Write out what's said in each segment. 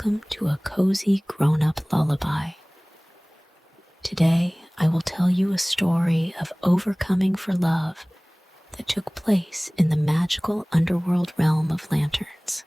welcome to a cozy grown-up lullaby. Today, I will tell you a story of overcoming for love that took place in the magical underworld realm of lanterns.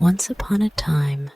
Once upon a time,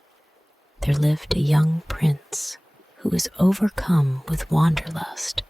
there lived a young prince who was overcome with wanderlust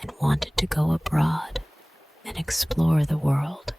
and wanted to go abroad and explore the world.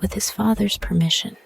With his father's permission,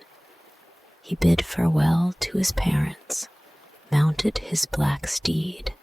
he bid farewell to his parents, mounted his black steed,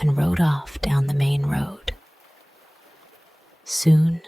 and rode off down the main road. Soon,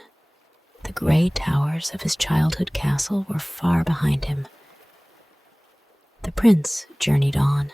the gray towers of his childhood castle were far behind him. The prince journeyed on,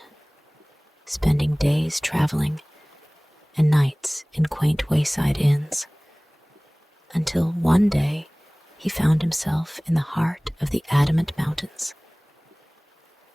spending days traveling and nights in quaint wayside inns, until one day he found himself in the heart of the Adamant Mountains.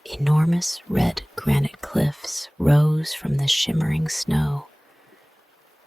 Enormous red granite cliffs rose from the shimmering snow,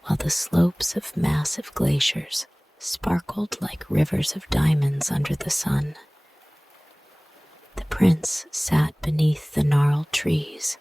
while the slopes of massive glaciers sparkled like rivers of diamonds under the sun. The prince sat beneath the gnarled trees,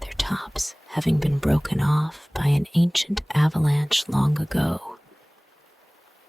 their tops having been broken off by an ancient avalanche long ago,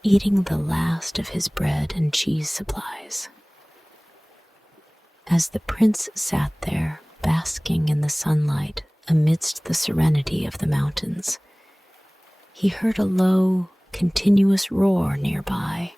eating the last of his bread and cheese supplies. As the prince sat there, basking in the sunlight amidst the serenity of the mountains, he heard a low, continuous roar nearby.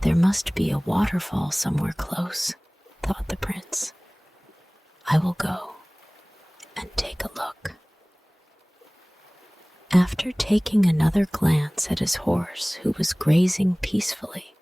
There must be a waterfall somewhere close, thought the prince. I will go and take a look. After taking another glance at his horse, who was grazing peacefully,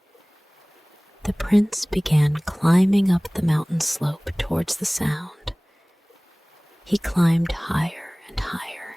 the prince began climbing up the mountain slope towards the sound. He climbed higher and higher,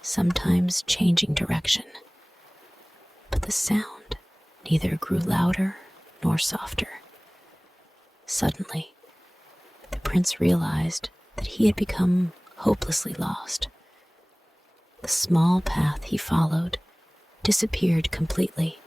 sometimes changing direction, but the sound neither grew louder nor softer. Suddenly, the prince realized that he had become hopelessly lost. The small path he followed disappeared completely,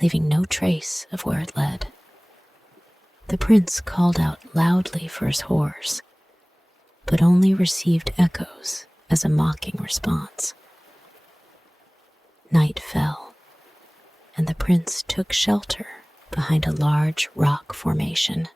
leaving no trace of where it led. The prince called out loudly for his horse, but only received echoes as a mocking response. Night fell, and the prince took shelter behind a large rock formation.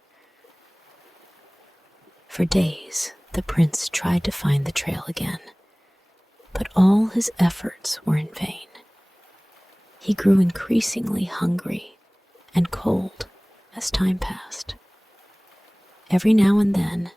For days, the prince tried to find the trail again, but all his efforts were in vain. He grew increasingly hungry and cold as time passed. Every now and then,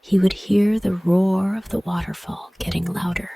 he would hear the roar of the waterfall getting louder.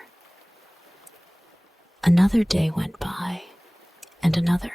Another day went by, and another.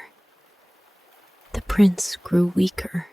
The prince grew weaker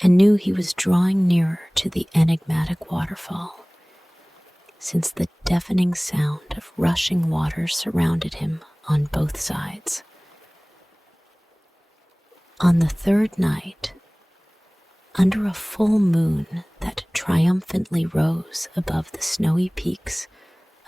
and knew he was drawing nearer to the enigmatic waterfall, since the deafening sound of rushing water surrounded him on both sides. On the third night, under a full moon that triumphantly rose above the snowy peaks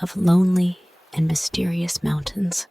of lonely and mysterious mountains,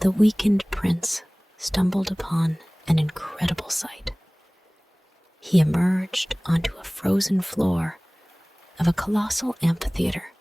the weakened prince stumbled upon an incredible sight. He emerged onto a frozen floor of a colossal amphitheater,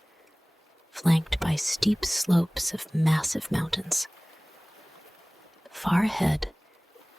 flanked by steep slopes of massive mountains. Far ahead,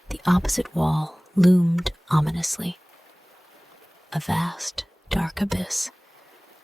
the opposite wall loomed ominously, a vast, dark abyss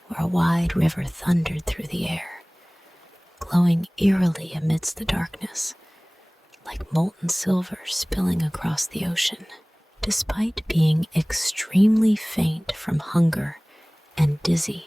where a wide river thundered through the air, glowing eerily amidst the darkness, like molten silver spilling across the ocean. Despite being extremely faint from hunger and dizzy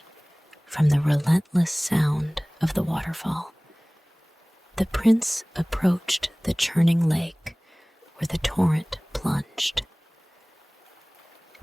from the relentless sound of the waterfall, the prince approached the churning lake where the torrent plunged.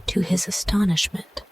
To his astonishment,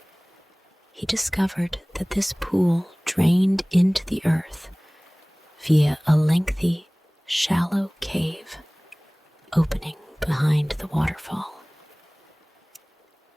he discovered that this pool drained into the earth via a lengthy, shallow cave opening behind the waterfall.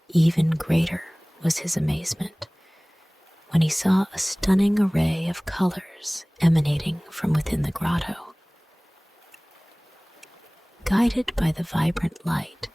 Even greater was his amazement when he saw a stunning array of colors emanating from within the grotto. Guided by the vibrant light,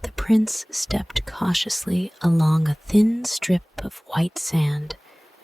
the prince stepped cautiously along a thin strip of white sand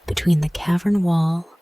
between the cavern wall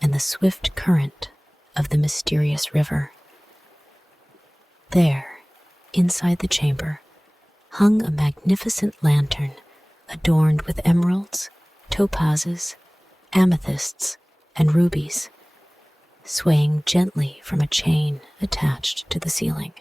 and the swift current of the mysterious river. There, inside the chamber, hung a magnificent lantern adorned with emeralds, topazes, amethysts, and rubies, swaying gently from a chain attached to the ceiling.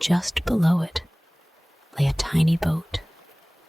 Just below it lay a tiny boat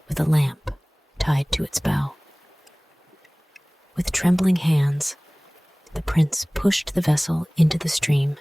with a lamp tied to its bow. With trembling hands, the prince pushed the vessel into the stream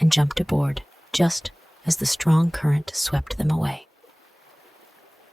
and jumped aboard just as the strong current swept them away.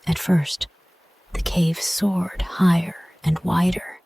At first, the cave soared higher and wider,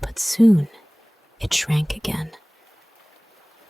but soon it shrank again,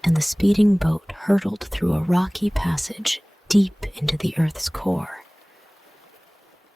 and the speeding boat hurtled through a rocky passage deep into the earth's core.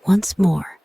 Once more,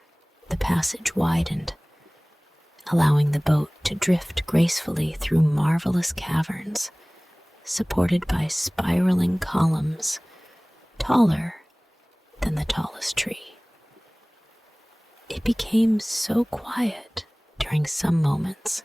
the passage widened, allowing the boat to drift gracefully through marvelous caverns, supported by spiraling columns, taller than the tallest tree. It became so quiet during some moments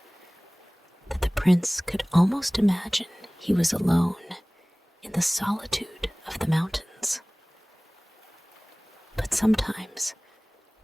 that the prince could almost imagine he was alone in the solitude of the mountains. But sometimes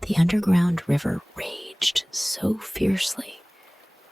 the underground river raged so fiercely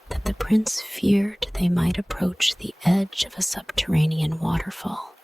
that the prince feared they might approach the edge of a subterranean waterfall.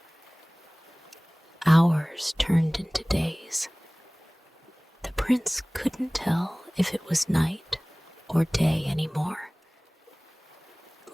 Hours turned into days. The prince couldn't tell if it was night or day anymore.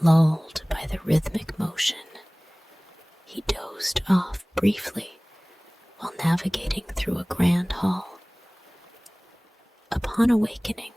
Lulled by the rhythmic motion, he dozed off briefly while navigating through a grand hall. Upon awakening,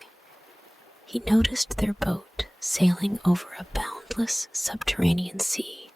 he noticed their boat sailing over a boundless subterranean sea,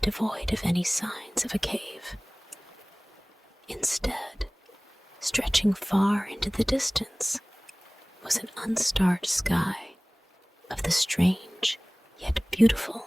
devoid of any signs of a cave. Instead, stretching far into the distance, was an unstarred sky of the strange yet beautiful,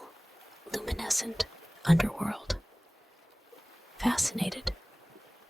luminescent underworld. Fascinated,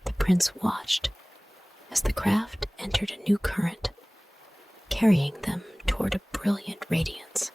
the prince watched as the craft entered a new current, carrying them toward a brilliant radiance.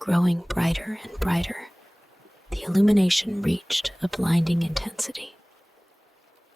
Growing brighter and brighter, the illumination reached a blinding intensity,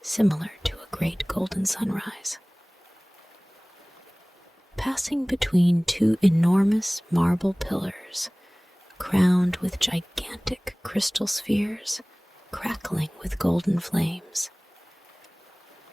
similar to a great golden sunrise. Passing between two enormous marble pillars, crowned with gigantic crystal spheres, crackling with golden flames,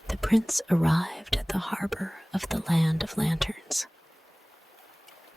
the prince arrived at the harbor of the Land of Lanterns.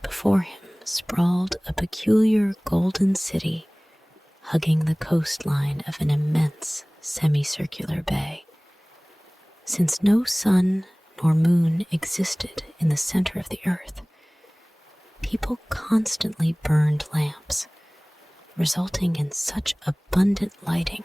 Before him sprawled a peculiar golden city, hugging the coastline of an immense semicircular bay. Since no sun nor moon existed in the center of the earth, people constantly burned lamps, resulting in such abundant lighting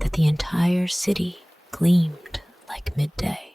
that the entire city gleamed like midday.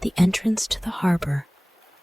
The entrance to the harbor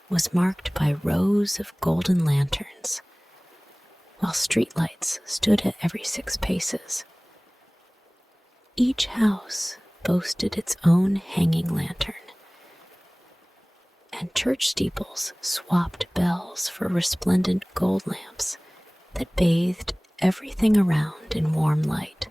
was marked by rows of golden lanterns, while streetlights stood at every 6 paces. Each house boasted its own hanging lantern, and church steeples swapped bells for resplendent gold lamps that bathed everything around in warm light.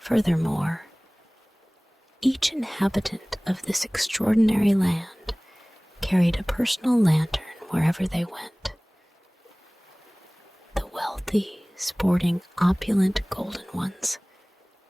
Furthermore, each inhabitant of this extraordinary land carried a personal lantern wherever they went. The wealthy sporting opulent golden ones,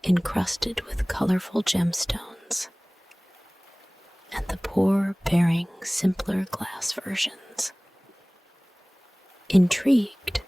encrusted with colorful gemstones, and the poor bearing simpler glass versions. Intrigued,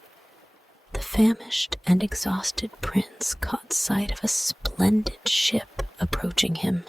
the famished and exhausted prince caught sight of a splendid ship approaching him,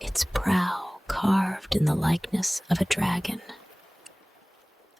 its prow carved in the likeness of a dragon.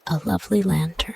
A lovely lantern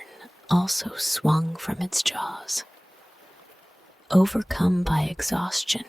also swung from its jaws. Overcome by exhaustion,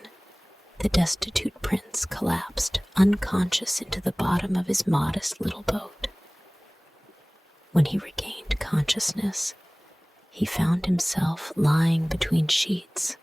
the destitute prince collapsed unconscious into the bottom of his modest little boat. When he regained consciousness, he found himself lying between sheets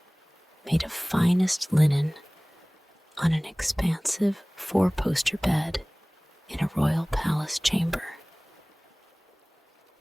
made of finest linen on an expansive four-poster bed in a royal palace chamber.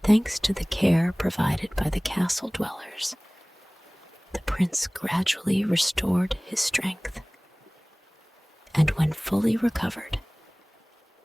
Thanks to the care provided by the castle dwellers, the prince gradually restored his strength, and when fully recovered,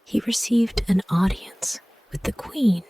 he received an audience with the queen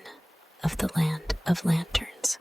of the Land of Lanterns.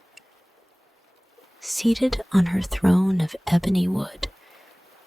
Seated on her throne of ebony wood,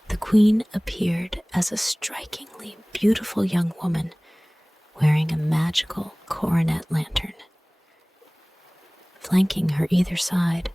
the queen appeared as a strikingly beautiful young woman wearing a magical coronet lantern. Flanking her either side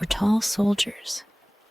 were tall soldiers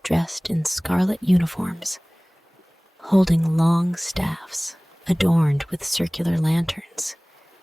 dressed in scarlet uniforms, holding long staffs adorned with circular lanterns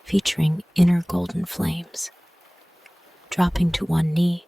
featuring inner golden flames. Dropping to one knee,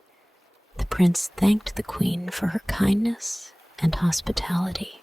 the prince thanked the queen for her kindness and hospitality.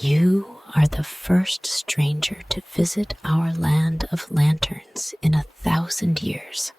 "You are the first stranger to visit our land of lanterns in 1,000 years,"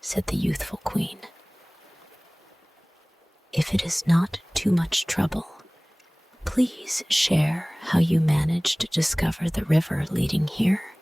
said the youthful queen. "If it is not too much trouble, please share how you managed to discover the river leading here."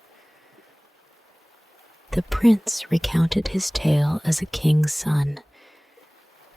The prince recounted his tale as a king's son,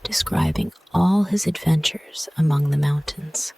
describing all his adventures among the mountains.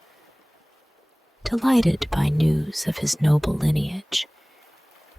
Delighted by news of his noble lineage,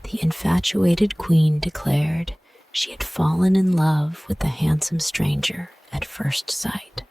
the infatuated queen declared she had fallen in love with the handsome stranger at first sight.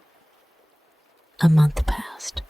A month passed,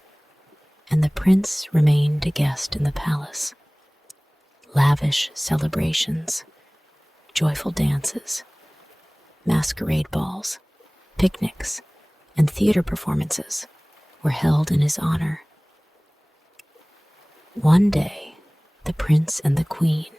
and the prince remained a guest in the palace. Lavish celebrations, joyful dances, masquerade balls, picnics, and theater performances were held in his honor. One day, the prince and the queen,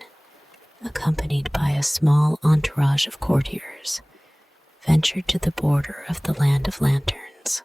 accompanied by a small entourage of courtiers, ventured to the border of the Land of Lanterns.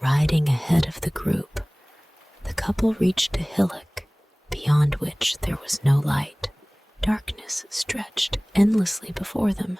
Riding ahead of the group, the couple reached a hillock beyond which there was no light. Darkness stretched endlessly before them,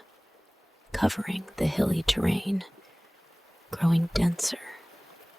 covering the hilly terrain, growing denser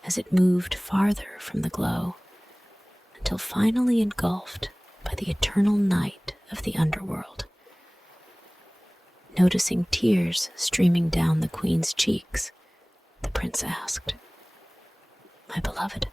as it moved farther from the glow, until finally engulfed by the eternal night of the underworld. Noticing tears streaming down the queen's cheeks, the prince asked, "My beloved,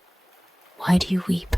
why do you weep?"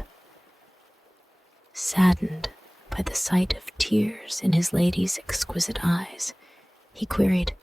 Saddened by the sight of tears in his lady's exquisite eyes, he queried,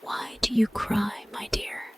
"Why do you cry, my dear?"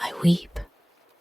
"I weep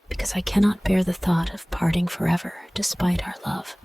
because I cannot bear the thought of parting forever despite our love,"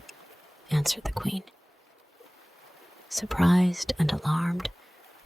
answered the queen. Surprised and alarmed,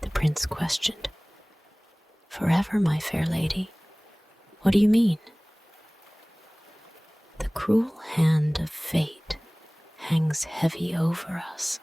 the prince questioned, "Forever, my fair lady? What do you mean?" "The cruel hand of fate hangs heavy over us,"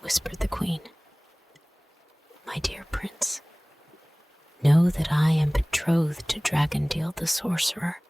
whispered the queen. "My dear prince, know that I am betrothed to Dragondeel the sorcerer,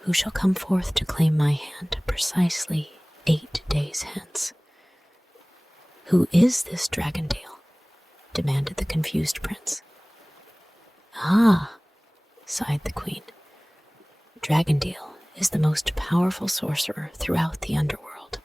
who shall come forth to claim my hand precisely 8 days hence." "Who is this Dragondeel?" demanded the confused prince. "Ah," sighed the queen, "Dragondeel is the most powerful sorcerer throughout the underworld.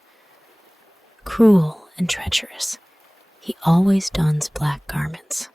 Cruel and treacherous, he always dons black garments.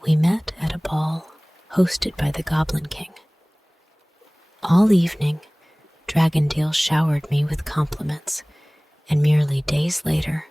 We met at a ball hosted by the Goblin King. All evening, Dragondeel showered me with compliments, and merely days later,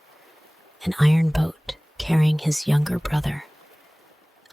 an iron boat carrying his younger brother,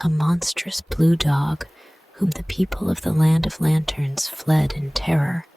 a monstrous blue dog whom the people of the Land of Lanterns fled in terror,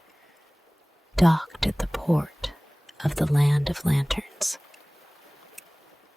docked at the port of the Land of Lanterns.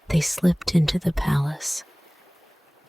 They slipped into the palace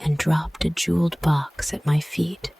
and dropped a jeweled box at my feet,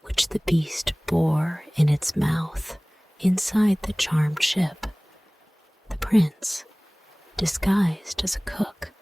which the beast bore in its mouth. Inside the charmed ship, the prince, disguised as a cook,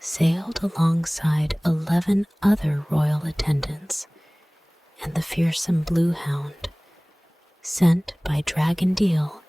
sailed alongside 11 other royal attendants and the fearsome blue hound, sent by Dragondeel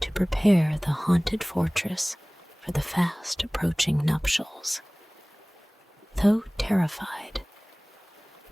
to prepare the haunted fortress for the fast approaching nuptials. Though terrified,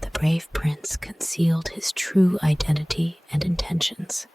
the brave prince concealed his true identity and intentions,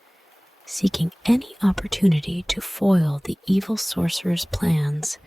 seeking any opportunity to foil the evil sorcerer's plans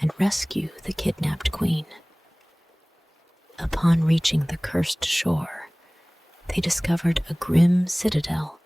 and rescue the kidnapped queen. Upon reaching the cursed shore, they discovered a grim citadel,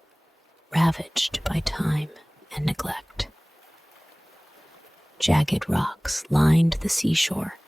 ravaged by time and neglect. Jagged rocks lined the seashore,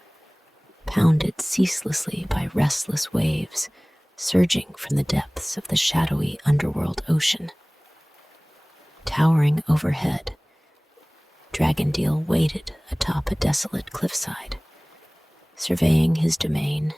pounded ceaselessly by restless waves surging from the depths of the shadowy underworld ocean. Towering overhead, Dragondeel waited atop a desolate cliffside, surveying his domain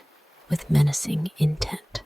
with menacing intent.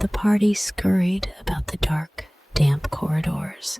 The party scurried about the dark, damp corridors,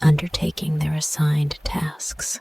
undertaking their assigned tasks,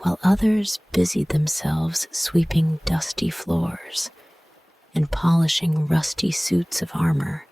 while others busied themselves sweeping dusty floors and polishing rusty suits of armor.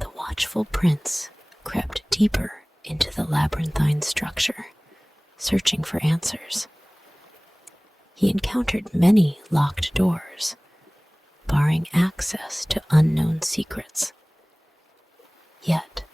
The watchful prince crept deeper into the labyrinthine structure, searching for answers. He encountered many locked doors, barring access to unknown secrets. Yet,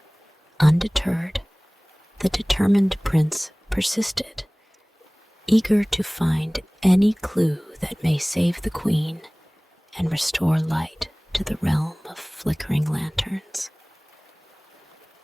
undeterred, the determined prince persisted, eager to find any clue that may save the queen and restore light to the realm of flickering lanterns.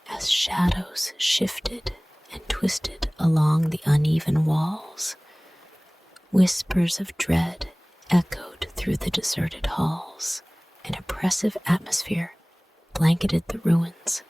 As shadows shifted and twisted along the uneven walls, whispers of dread echoed through the deserted halls. An oppressive atmosphere blanketed the ruins,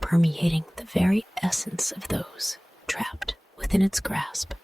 permeating the very essence of those trapped within its grasp.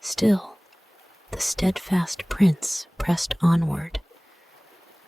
Still, the steadfast prince pressed onward,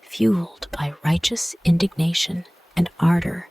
fueled by righteous indignation and ardor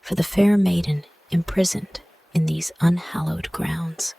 for the fair maiden imprisoned in these unhallowed grounds.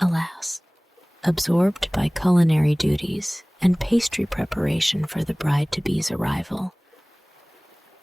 Alas, absorbed by culinary duties and pastry preparation for the bride-to-be's arrival,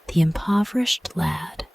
the impoverished lad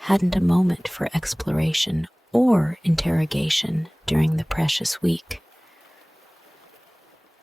hadn't a moment for exploration or interrogation during the precious week.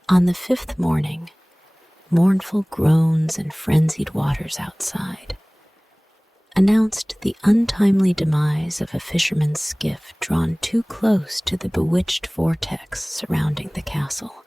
On the 5th morning, mournful groans and frenzied waters outside announced the untimely demise of a fisherman's skiff drawn too close to the bewitched vortex surrounding the castle.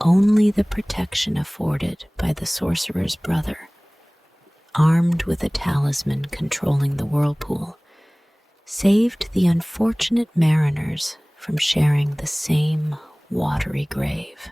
Only the protection afforded by the sorcerer's brother, armed with a talisman controlling the whirlpool, saved the unfortunate mariners from sharing the same watery grave.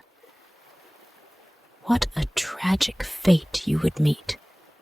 What a tragic fate you would meet,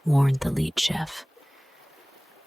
warned the lead chef,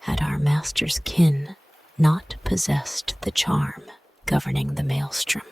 had our master's kin not possessed the charm governing the maelstrom.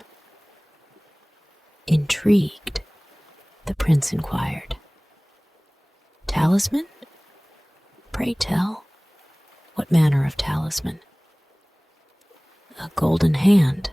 Intrigued, the prince inquired, "Talisman? Pray tell, what manner of talisman?" "A golden hand,"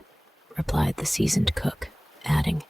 replied the seasoned cook, adding,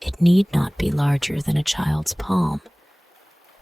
"It need not be larger than a child's palm,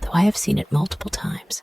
though I have seen it multiple times.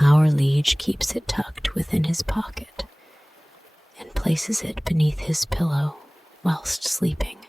Our liege keeps it tucked within his pocket and places it beneath his pillow whilst sleeping."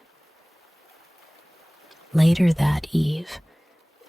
Later that eve,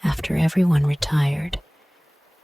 after everyone retired,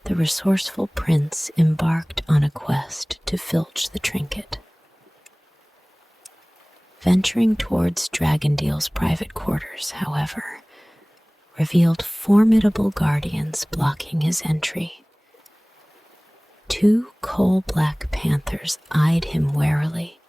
the resourceful prince embarked on a quest to filch the trinket. Venturing towards Dragondeel's private quarters, however, revealed formidable guardians blocking his entry. 2 coal-black panthers eyed him warily,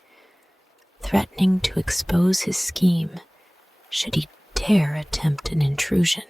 threatening to expose his scheme should he dare attempt an intrusion.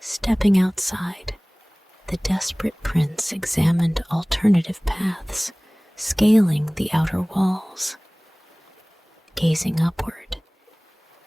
Stepping outside, the desperate prince examined alternative paths, scaling the outer walls. Gazing upward,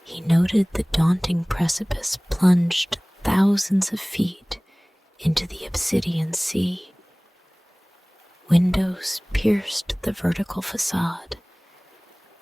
he noted the daunting precipice plunged thousands of feet into the obsidian sea. Windows pierced the vertical facade,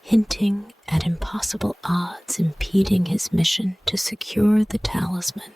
hinting at impossible odds impeding his mission to secure the talisman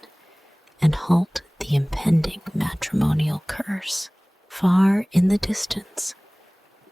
and halt the impending matrimonial curse. Far in the distance,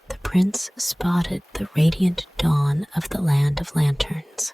the prince spotted the radiant dawn of the land of lanterns.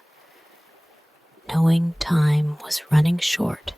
Knowing time was running short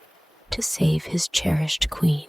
to save his cherished queen.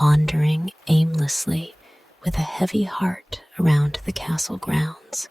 Wandering aimlessly with a heavy heart around the castle grounds,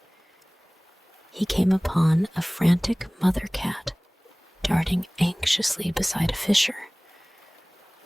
he came upon a frantic mother cat darting anxiously beside a fissure,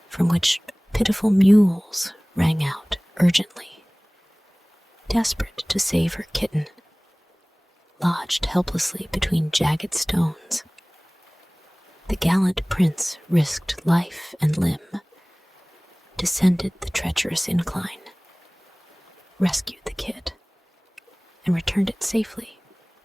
from which pitiful mewls rang out urgently, desperate to save her kitten, lodged helplessly between jagged stones. The gallant prince risked life and limb, descended the treacherous incline, rescued the kit, and returned it safely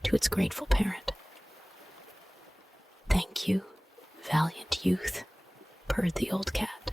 to its grateful parent. "Thank you, valiant youth," purred the old cat.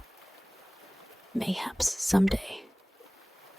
"Mayhaps someday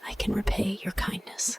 I can repay your kindness."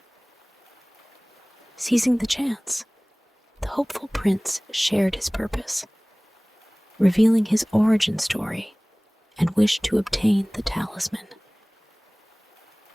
Seizing the chance, the hopeful prince shared his purpose, revealing his origin story and wish to obtain the talisman.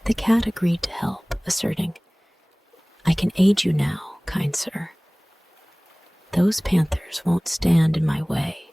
The cat agreed to help, asserting, "I can aid you now, kind sir. Those panthers won't stand in my way,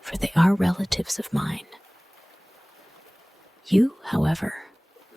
for they are relatives of mine. You, however,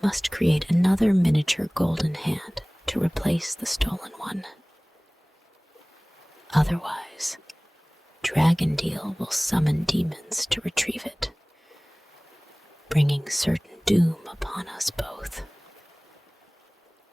must create another miniature golden hand to replace the stolen one. Otherwise, Dragondeel will summon demons to retrieve it, bringing certain doom upon us both.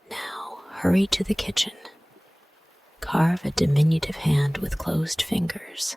Now hurry to the kitchen, carve a diminutive hand with closed fingers,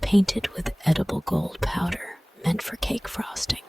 painted with edible gold powder meant for cake frosting,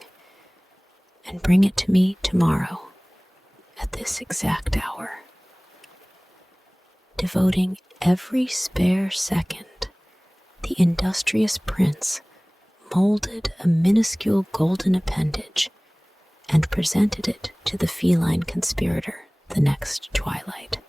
and bring it to me tomorrow at this exact hour." Devoting every spare second, the industrious prince molded a minuscule golden appendage and presented it to the feline conspirator the next twilight.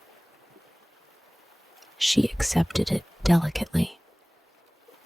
She accepted it delicately,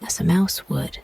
as a mouse would,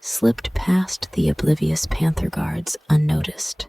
slipped past the oblivious panther guards unnoticed,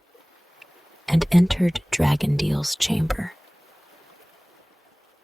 and entered Dragondeel's chamber.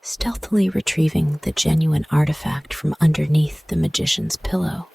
Stealthily retrieving the genuine artifact from underneath the magician's pillow,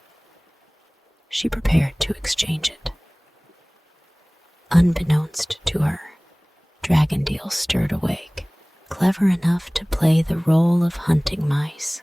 she prepared to exchange it. Unbeknownst to her, Dragondeel stirred awake, clever enough to play the role of hunting mice.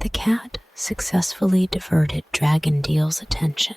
The cat successfully diverted Dragondeel's attention,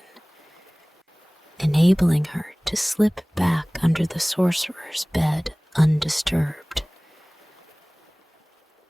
enabling her to slip back under the sorcerer's bed undisturbed.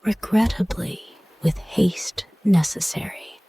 Regrettably, with haste necessary,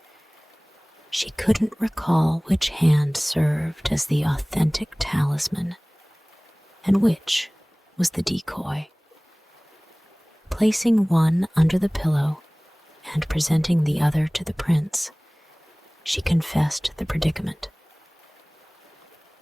she couldn't recall which hand served as the authentic talisman and which was the decoy. Placing one under the pillow and presenting the other to the prince, she confessed the predicament.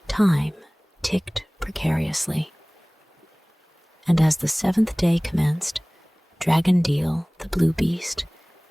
Time ticked precariously, and as the 7th day commenced, Dragondeel, the blue beast,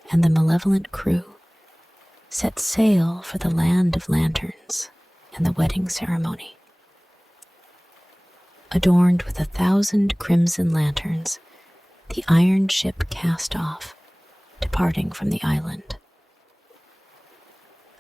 and the malevolent crew set sail for the land of lanterns and the wedding ceremony. Adorned with 1,000 crimson lanterns, the iron ship cast off, departing from the island.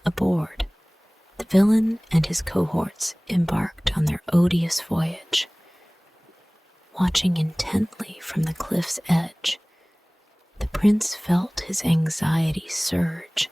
Aboard, the villain and his cohorts embarked on their odious voyage. Watching intently from the cliff's edge, the prince felt his anxiety surge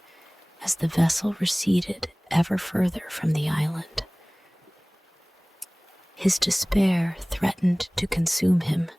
as the vessel receded ever further from the island. His despair threatened to consume him,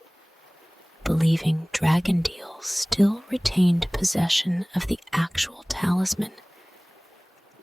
believing Dragondeel still retained possession of the actual talisman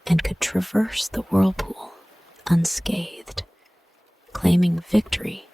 and could traverse the whirlpool unscathed, claiming victory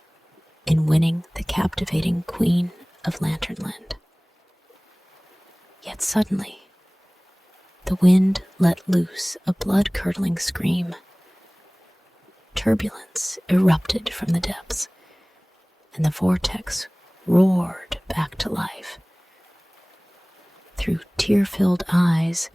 in winning the captivating Queen of Lanternland. Yet suddenly, the wind let loose a blood-curdling scream. Turbulence erupted from the depths, and the vortex roared back to life. Through tear-filled eyes,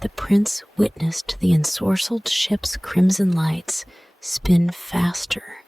the prince witnessed the ensorcelled ship's crimson lights spin faster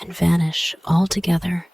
and vanish altogether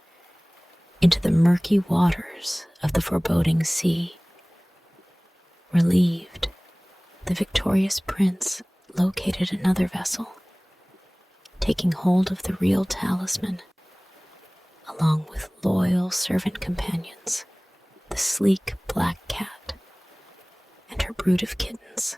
into the murky waters of the foreboding sea. Relieved, the victorious prince located another vessel, taking hold of the real talisman, along with loyal servant companions, the sleek black cat and her brood of kittens.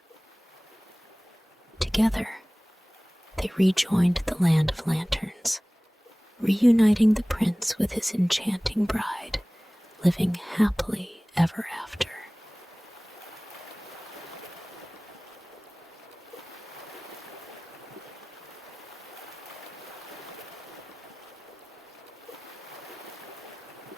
Together, they rejoined the land of lanterns, reuniting the prince with his enchanting bride, living happily ever after.